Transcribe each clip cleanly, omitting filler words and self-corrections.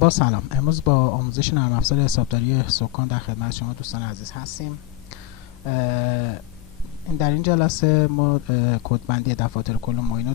با سلام. امروز با آموزش نرم افزار حسابداری سکان در خدمت شما دوستان عزیز هستیم. در این جلسه ما کدبندی دفاتر کل معین رو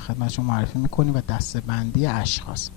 خدمت شما معرفی میکنیم و دسته‌بندی اشخاص.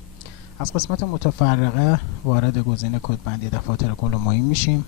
از قسمت متفرقه وارد گزینه کدبندی دفاتر کل معین میشیم.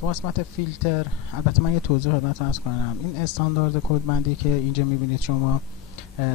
تو قسمت فیلتر، البته من یه توضیح خدمتتون عرض کنم، این استاندارد کدبندی که اینجا میبینید شما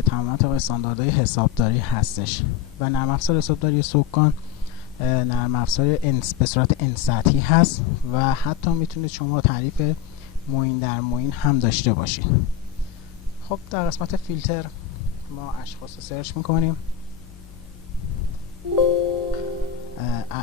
تماما طبق استانداردهای حسابداری هستش و نرم افزار حسابداری سکان نرم افزار به صورت ان سطحی هست و حتی میتونید شما تعریف معین در معین هم داشته باشید. خب در قسمت فیلتر ما اشخاص رو سرچ میکنیم.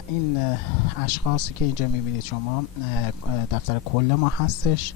این اشخاصی که اینجا میبینید شما دفتر کل ما هستش.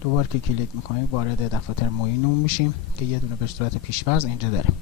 دوباره که کلیک میکنیم وارد دفاتر معینمون میشیم که یه دونه به صورت پیش‌فرض اینجا داریم.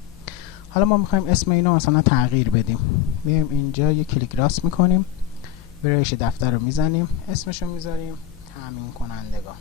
حالا ما میخوایم اسم اینو مثلا تغییر بدیم. میایم اینجا یه کلیک راست میکنیم، ویرایش دفتر رو میزنیم، اسمشو میذاریم تامین کنندگان،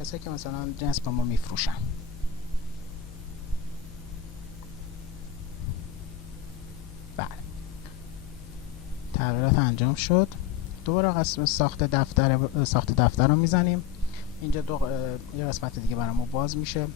کسایی که مثلا جنس با ما میفروشن. بله، تغییرات انجام شد. دوباره قسمت ساخت دفتر رو میزنیم. اینجا یه قسمت دیگه برای ما باز میشه،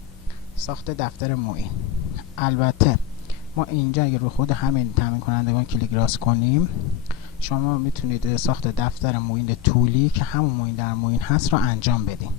ساخت دفتر معین. البته ما اینجا اگر رو خود همین تامین کنندگان کلیک راست کنیم، شما میتونید ساخت دفتر معین طولی که همون معین در معین هست رو انجام بدیم.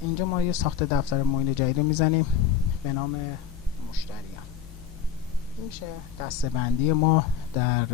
اینجا ما یه ساخت دفتر معین جدید رو میزنیم به نام مشتریان. این میشه دسته‌بندی ما در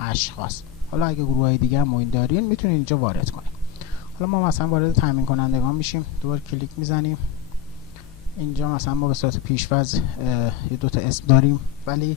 اشخاص. حالا اگه گروه های دیگه هم معین دارین میتونید اینجا وارد کنید. حالا ما مثلا وارد تامین کنندگان میشیم، دوباره کلیک میزنیم. اینجا مثلا ما به صورت پیش‌فرض یه دوتا اسم داریم، ولی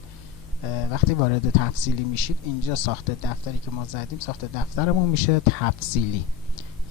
وقتی وارد تفصیلی میشید اینجا ساخت دفتری که ما زدیم ساخت دفترمون میشه تفصیلی.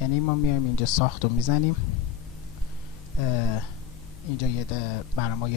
یعنی ما میایم اینجا ساخت رو میزنیم، اینجا برای ما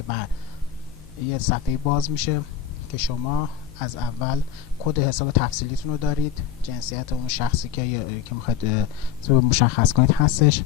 یه صفحه باز میشه که شما از اول کد حساب تفصیلیتون رو دارید، جنسیت اون شخصی که میخواید مشخص کنید هستش،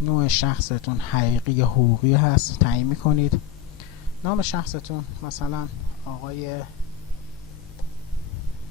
نوع شخصتون حقیقی یا حقوقی هست تعیین میکنید، نام شخصتون مثلا آقای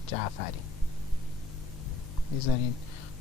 جعفری میذارین،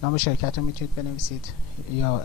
نام شرکت رو میتونید بنویسید یا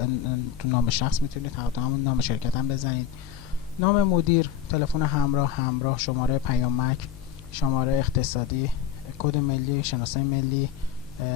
تو نام شخص میتونید همون نام شرکت هم بزنید، نام مدیر، تلفن همراه، شماره پیامک، شماره اقتصادی، کد ملی، شناسه ملی،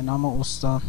نام استان،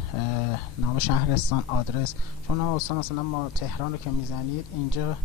نام شهرستان، آدرس. چون نام استان مثلا ما تهران رو که میزنید اینجا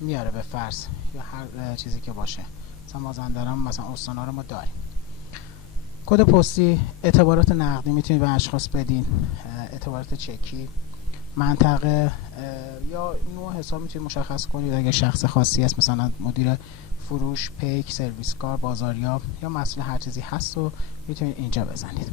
میاره به فرض یا هر چیزی که باشه، مثلا مازندران مثلا استانا رو ما داریم. کد پستی، اعتبارات نقدی میتونید به اشخاص بدین، اعتبارات چکی، منطقه یا نوع حساب میتونید مشخص کنید اگه شخص خاصی هست، مثلا مدیر فروش، پیک، سرویس کار، بازاریاب یا مسئول هر چیزی هست و میتونید اینجا بزنید.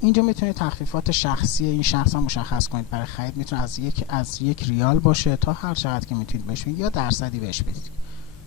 اینجا میتونید تخفیفات شخصی این شخص هم مشخص کنید. برای خرید میتونه از یک ریال باشه تا هر چقدر که میتونید بهش بدید یا درصدی بهش بدید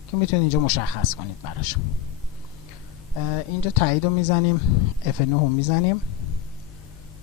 که میتونید اینجا مشخص کنید براش. اینجا تایید رو میزنیم، F9 رو میزنیم.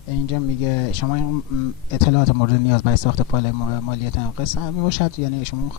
اینجا میگه شما اطلاعات مورد نیاز برای ساخت فایل مالیات انقساط میباشد، یعنی شما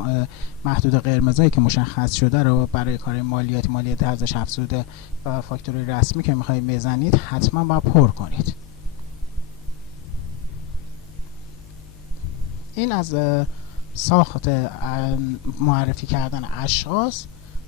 محدود قرمزایی که مشخص شده رو برای کار مالیات ارزش افزوده و فاکتوری رسمی که میخواید بزنید حتما باید پر کنید. این از ساخت معرفی کردن اشخاص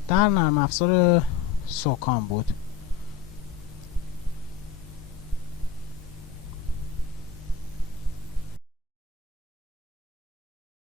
در نرم افزار سکان بود.